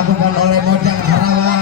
dilakukan oleh Mojang Karawang.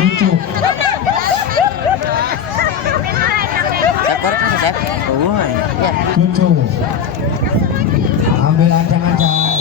Tujuh. Tujuh. Ambil ancang-ancang.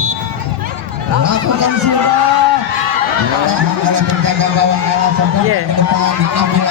Lakukan sudah. Oleh penjaga gawang Ella Sodong ke depan. Ambil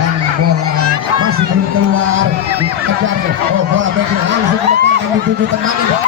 dan bola masih belum keluar. Kejar. Oh, bola backing langsung ke depan yang dituju temannya.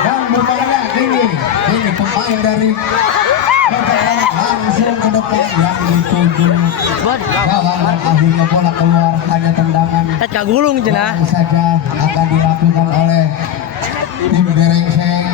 Dan bermainnya ini pemain dari langsung ke depan yang dituju gawang dan akhirnya bola keluar, hanya tendangan gulung saja akan dilakukan oleh tim Gerengseng.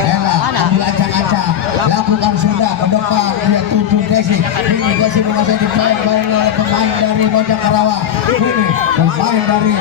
Ella ambil ancang-ancang, lakukan sudah ke depan, dia tuju Desi. Ini Desi menguasai dimain oleh pemain dari Mojang Karawang. Ini pemain dari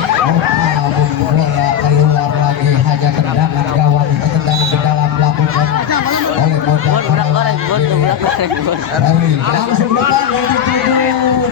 bola keluar lagi, hanya tendangan gawang, tendangan di dalam lakukan oleh Mojang Karawang. Dari langsung depan yang dituju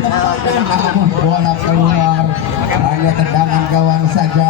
tempatkan, namun bola keluar, hanya tendangan gawang saja.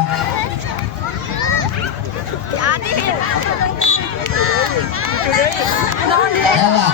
Ella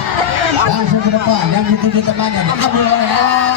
langsung ke depan yang dituju temannya, diambil oleh Ella.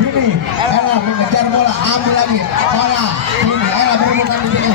Ini Ella mengejar bola, ambil lagi bola. Ini Ella berbukan di sini,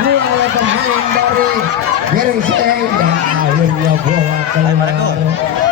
dibuang oleh pemain dari Gerengseng dan akhirnya bola keluar,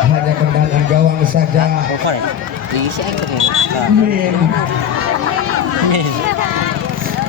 hanya tendangan gawang saja.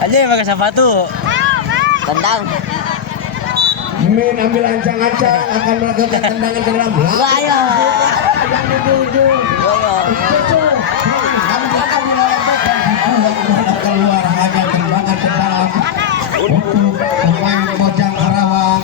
Aja yang pakai sepatu. Tendang. Min ambil ancang-ancang, akan melakukan tendangan ke dalam belakang. Yang dituju. Ambil oleh Beckham, dibuang bola keluar, hanya tendangan ke dalam untuk pemain Mojang Karawang.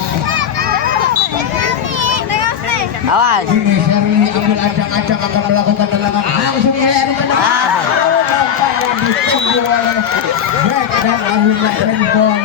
Awas. Ini Sherly ambil ancang-ancang, akan melakukan tendangan langsung oleh yang ditunggu oleh Beck dan akhirnya handball.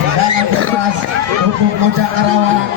Tendangan bebas untuk Mojang Karawang.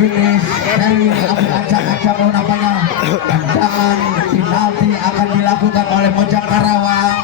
Ini Sherly ambil ancang-ancang, nampaknya tendangan penalti akan dilakukan oleh Mojang Karawang.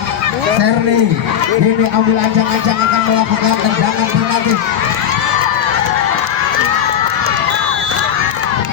Sherly ini ambil ancang-ancang, akan melakukan tendangan penalti.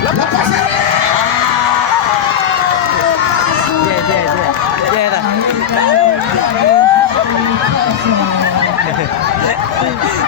Lepas Sherly.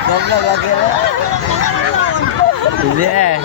Goblok lagi. Iya.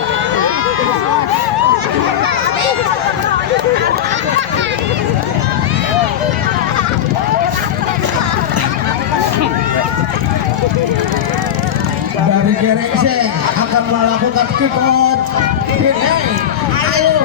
Dari Gerengseng akan melakukan kick out. Ayo.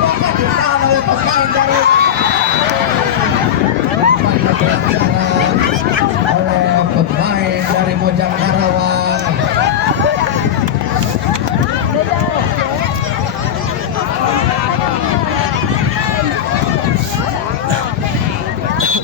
Lepas ditahan oleh pemain dari Mojang Karawang.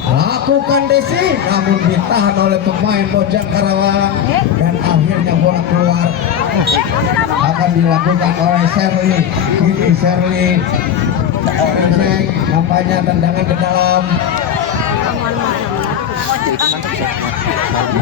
Lakukan Desi, namun ditahan oleh pemain Mojang Karawang dan akhirnya bola keluar, akan dilakukan oleh Sherly. Ini Sherly nampaknya tendangan ke dalam.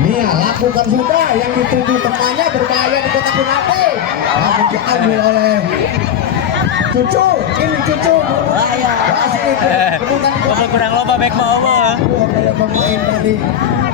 Mia lakukan sudah, yang dituju temannya berbahaya di kotak penalti, namun diambil oleh Cucu. Ini Cucu berbahaya. Masih kurang loba back mau apa? Pemain dari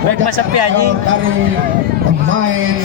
back pas sepi anjing. Dari pemain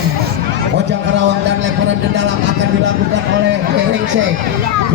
Mojang Karawang dan lemparan ke dalam akan dilakukan oleh Gerengseng.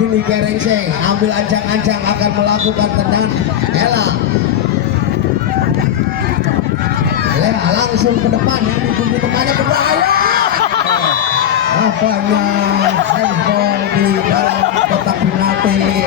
Ini Gerengseng ambil ancang-ancang, akan melakukan tendangan. Ella langsung ke depan, yang dituju temannya berbahaya. Apanya handball di dalam kotak penalti.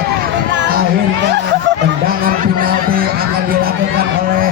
Akhirnya tendangan penalti akan dilakukan oleh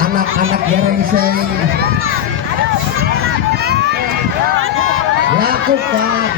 anak-anak Gerengseng. Lakukan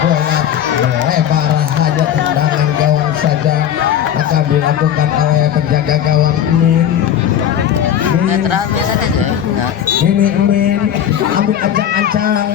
bola lebar, hanya tendangan gawang saja akan dilakukan oleh penjaga gawang Min. Netral biasanya tuh. Nah. Ini Emin ambil ancang-ancang,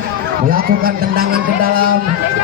melakukan tendangan ke dalam,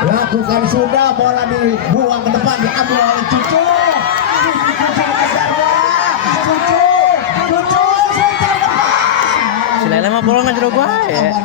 lakukan sudah, bola dibuang ke depan, diambil oleh Cucu. Selain mah bola nggak jeruk ya.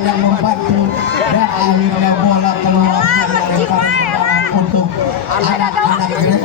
Yang membantu dan akhirnya bola keluar dari dalam untuk anak-anak Gresik.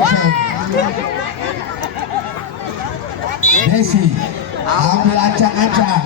Desi ambil acak-acak.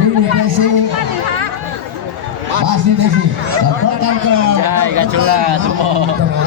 Ini Desi. Masih Desi. Letakkan ke Jai gaculan.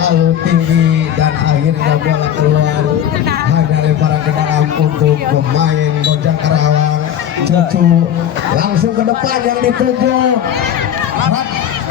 terlalu tinggi dan akhirnya bola keluar. Hanya lemparan ke dalam untuk pemain Bojang Karawang. Cucu langsung ke depan yang dituju.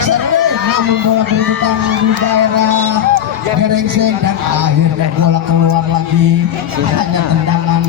Sering namun bola berputar di daerah Gerengseng dan akhirnya bola keluar lagi. Hanya tendangan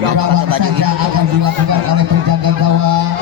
gawang saja akan dilakukan oleh penjaga gawang.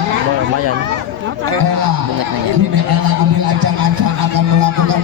Lumayan. Ella, ini Ella ambil ancang-ancang akan melakukan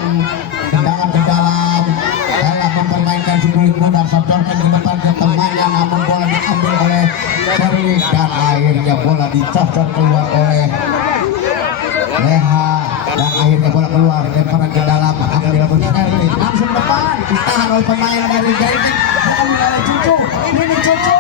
tendangan ke dalam. Ella mempermainkan si kulit muda, sodorkan ke depan ke temannya, namun bola diambil oleh Sherly dan akhirnya bola dicocok keluar oleh Leha dan akhirnya bola keluar lemparan ke dalam akan dilakukan Sherly langsung depan ditahan oleh pemain dari Gaiting diambil oleh Cucu. Ini Cucu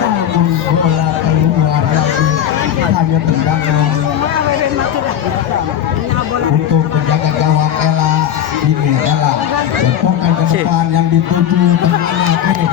namun bola keluar lagi. Hanya tendangan untuk penjaga gawang Ella. Ini Ella lemparan ke depan yang dituju temannya ini.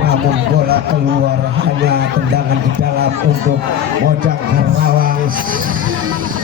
Namun bola keluar, hanya tendangan di dalam untuk Bojang Karawang.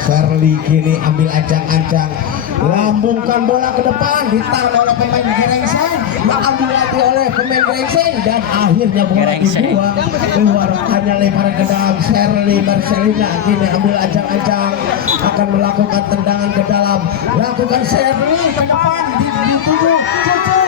Sherly kini ambil ancang-ancang, lambungkan bola ke depan, ditahan oleh pemain Gerengseng, diambil lagi oleh pemain Gerengseng dan akhirnya bola dibuang keluar. Hanya lemparan ke dalam. Sherly Marcelina kini ambil ancang-ancang, akan melakukan tendangan ke dalam, lakukan Sherly ke depan, dituju Cucu.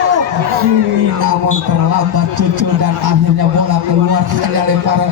Namun terlambat Cucu dan akhirnya bola keluar. Hanya lemparan,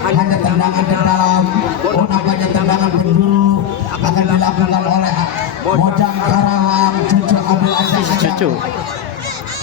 hanya tendangan ke dalam. Nampaknya tendangan penjuru akan dilakukan oleh Bojang Karawang. Cucu ambil ancang-ancang. Cucu.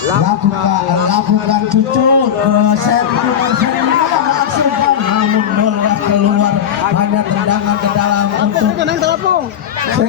Lakukan Cucu ke Sherly Marcelina, masukkan namun bola keluar. Hanya tendangan ke dalam untuk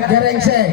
Gerengseng.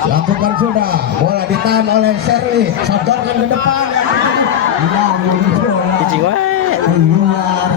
Lakukan sudah, bola ditahan oleh Sherly, sodorkan ke depan, namun bola keluar.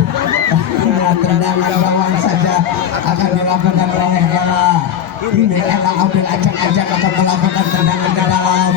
Hanya tendangan gawang saja akan dilakukan oleh Ella. Ini Ella ambil acak-acak akan melakukan tendangan ke dalam,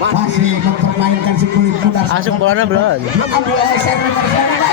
masih mempermainkan si kulit muda. Langsung bolanya belum. Ambil oleh Sherly Marcelina,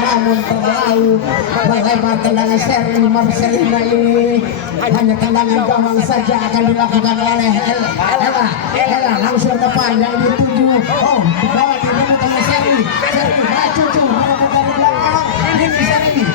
namun terlalu melebar tendangan Sherly Marcelina ini. Hanya tendangan gawang saja akan dilakukan oleh Ella. Ella langsung depan yang dituju. Oh, bola direbut oleh Sherly. Sherly Cucu merebut dari belakang. Ini Sherly.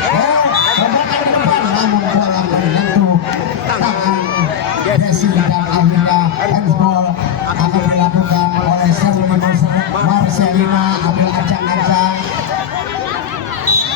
Membaca ke depan, namun bola menyentuh tangan Desi dan akhirnya handball akan dilakukan oleh Sherly Marcelina. Ambil acang-acang.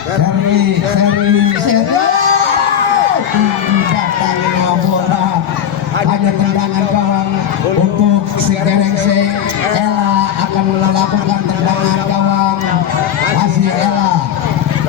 Sherly tinggi datangnya bola. Hanya tendangan gawang untuk si Gerengseng. Ella akan melakukan tendangan gawang. Masih Ella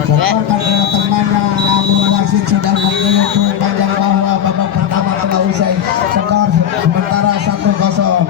sodorkan ke temannya, namun wasit sudah menunjukkan panjang bahwa babak pertama telah usai. Skor sementara 1-0.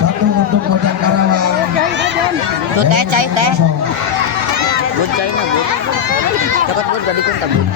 1 untuk Bojang Karawang. Tuh teh cai teh. Bud cai mah bud. Cepat bud jadi kunta bud.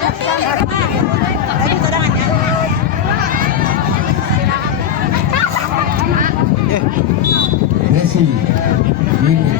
Desi ini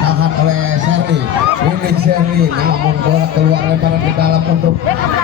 tahan oleh Sherly. Ini Sherly, namun bola keluar lemparan ke dalam untuk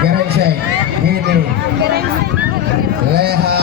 Gerengseng. Ini Leha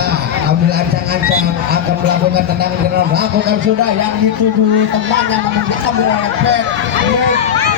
ambil ancang-ancang akan melakukan tendangan ke dalam. Lakukan sudah, yang dituju temannya namun diambil oleh Pet.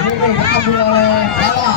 Ini diambil oleh Ella.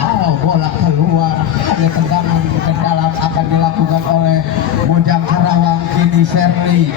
Oh, bola keluar. Hanya tendangan ke dalam akan dilakukan oleh Bojang Karawang. Kini Sherly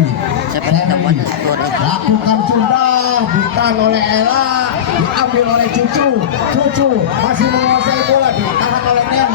Sherly. Siapa yang dapat skor? Lakukan sudah, ditahan oleh Ella, diambil oleh Cucu. Cucu masih menguasai bola, ditahan oleh Nen.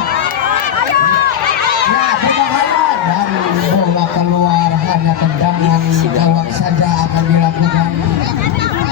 Ya, berbahaya dan bola keluar, hanya tendangan gawang saja akan dilakukan.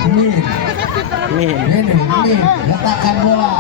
Ini letakkan bola.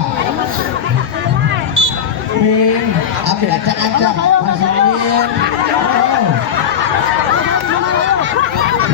Min, ambil acak-acak, masuk Min. Oh.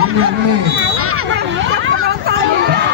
Ini.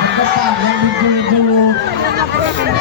Ke depan yang digulung-gulung.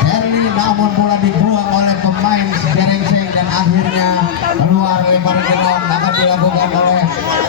Sherly, namun bola dibuang oleh pemain Jerengseng dan akhirnya keluar lebar ke dalam, akan dilakukan oleh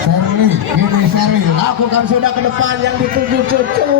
Sherly. Ini Sherly lakukan sudah ke depan yang dituju Cucu,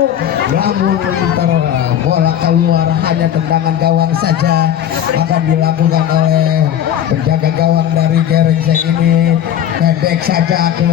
namun bola keluar, hanya tendangan gawang saja akan dilakukan oleh penjaga gawang dari Jerengseng ini. Pendek saja ke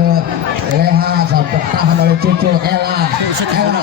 Leha, sampai tahan oleh Cucu. Ella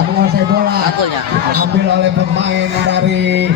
menguasai bola, ambil oleh pemain dari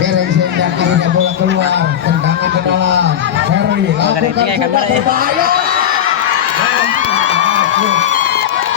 Jerengseng dan akhirnya bola keluar, tendangan ke dalam. Sherly lakukan sudah berbahaya.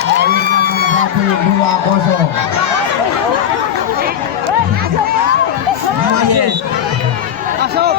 Akhirnya menghadapi 2-0. Masuk.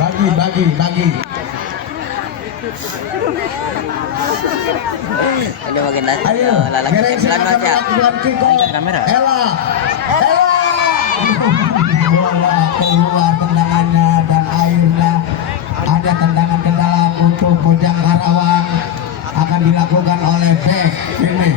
Bagi. Ada bagian lagi. Ayo, Lalaki Jerengseng pelan akan Mas ya. melakukan kick off. Kamera. Ella. Bola keluar tendangannya dan akhirnya ada tendangan ke dalam untuk Bojang Karawang, akan dilakukan oleh back ini.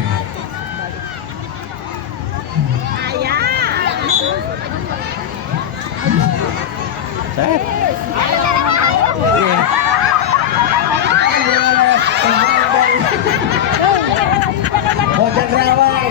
Bojang Karawang.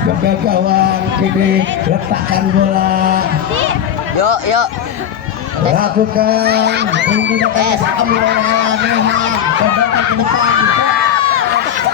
Jaga gawang kini, letakkan bola. Yuk. Lakukan menggunakan ambil oleh Neha, tendangan ke depan.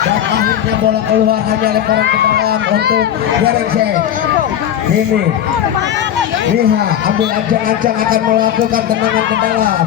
Dan akhirnya bola keluar, hanya lemparan ke dalam untuk Jerengseng. Ini Neha ambil ancang-ancang, akan melakukan tendangan ke dalam.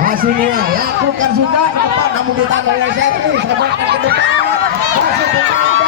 Masih Neha lakukan sudah ke depan, namun ditahan oleh Sherly. Sebarkan ke depan. Masih pemain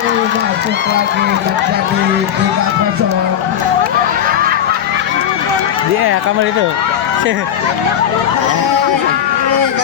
dari masuk lagi menjadi 3-0. Dia kamar itu.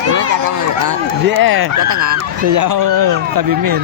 Dulu tak kamu. Dia Ke tengah. sejauh Kabimin.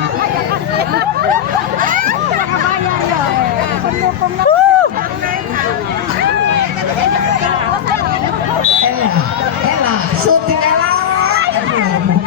Ella, syuting Ella.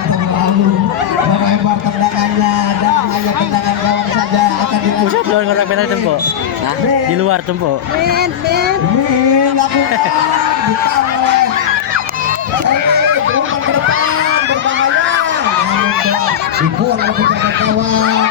Terlalu melebar tendangannya dan hanya tendangan gawang saja akan Pusat dilakukan. luar kotak penalti tempo. Hah? Di luar tempo. Ini lakukan ditahan oleh Sherly, umpan ke depan berbahaya. Namun bola dibuang oleh penjaga gawang.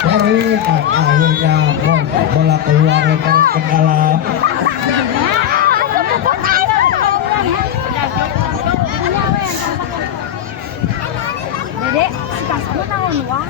Sherly dan akhirnya bola keluar lebar ke dalam.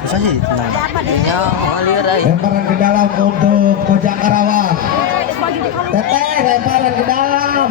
Susah sih tenang. Ini ngalir aja. Lemparan ke dalam untuk Bojang Karawang. Teteh, lemparan ke dalam.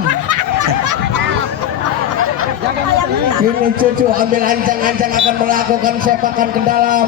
Ini Cucu ambil ancang-ancang, akan melakukan sepakan ke dalam.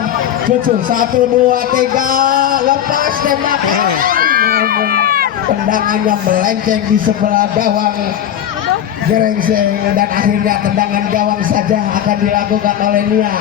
Cucu 1, 2, 3, lepas tembakan. Namun tendangannya melenceng di sebelah gawang Jerengseng dan akhirnya tendangan gawang saja akan dilakukan oleh Nia.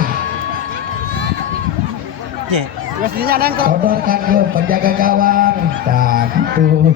Sodorkan ke penjaga gawang. Satu.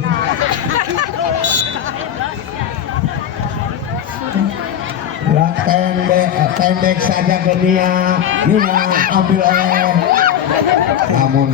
Pendek saja ke Nia. Nia ambil oleh, namun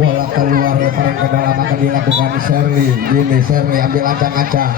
bola keluar lemparan ke dalam, akan dilakukan Sherly. Ini Sherly ambil acak-acak.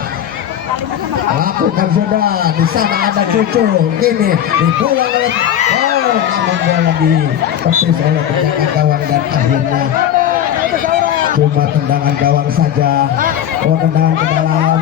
Lakukan sudah, di sana ada Cucu. Kini dibuang oleh namun bola ditepis oleh penjaga gawang dan akhirnya cuma tendangan gawang saja. Tendangan ke dalam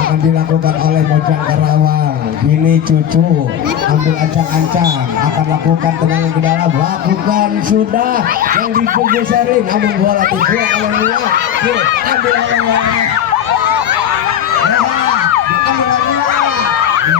akan dilakukan oleh Bojang Karawang. Ini cucu ambil ancang-ancang akan lakukan tendangan ke dalam, lakukan sudah yang dipukul seri, namun bola dibuang oleh Nia, diambil oleh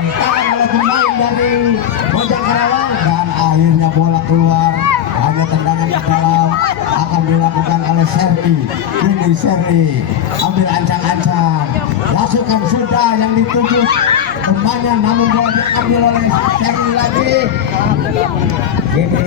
ditahan oleh pemain dari Bojang Karawang dan akhirnya bola keluar. Hanya tendangan ke dalam akan dilakukan oleh Seri. Ini Seri ambil ancang-ancang, lakukan sudah yang dituju pemainnya, namun bola diambil oleh Seri lagi. Ini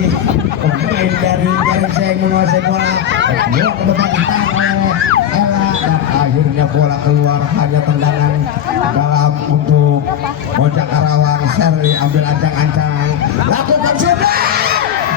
pemain dari Garengseng menguasai bola, bola ke depan ditahan oleh Ella dan akhirnya bola keluar. Hanya tendangan dalam untuk Bojang Karawang. Seri ambil ancang-ancang, lakukan sudah,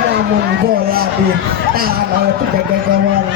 namun bola ditahan oleh penjaga gawang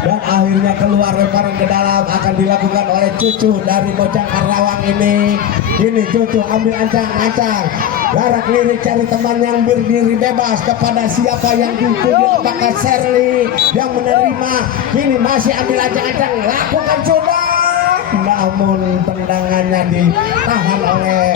dan akhirnya keluar lemparan ke dalam akan dilakukan oleh cucu dari Bojang Karawang ini. Ini cucu ambil ancang-ancang, garak lirik cari teman yang berdiri bebas kepada siapa yang dituju, apakah Sherly yang menerima. Ini masih ambil ancang-ancang, lakukan sudah, namun tendangannya ditahan oleh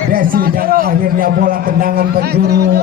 Desi dan akhirnya bola tendangan penjuru.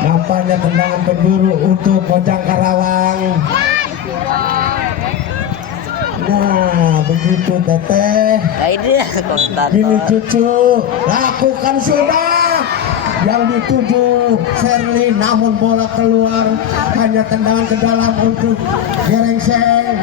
Nampaknya tendangan penjuru untuk Bojang Karawang. Nah, begitu Teteh. Ini ya komentator. Ini cucu, lakukan sudah yang dituju Sherly, namun bola keluar. Hanya tendangan ke dalam untuk Garengseng.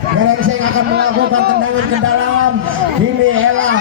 Garengseng akan melakukan tendangan ke dalam. Ini Ella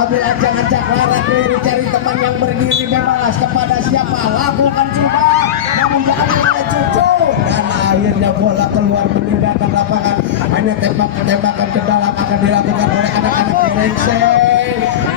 ambil ancang-ancang, larak diri cari teman yang berdiri bebas kepada siapa, lakukan sudah, namun diambil oleh cucu dan akhirnya bola keluar meninggalkan lapangan. Hanya tembakan ke dalam akan dilakukan oleh anak-anak Garengseng.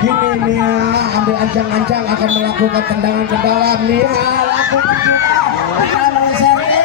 Kini Nia ambil ancang-ancang akan melakukan tendangan ke dalam. Nia lakukan sudah, ditahan oleh Sherly,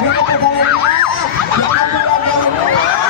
diambil oleh Nia, diambil oleh Nia.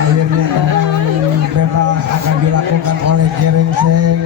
Akhirnya tendangan bebas akan dilakukan oleh Garengseng.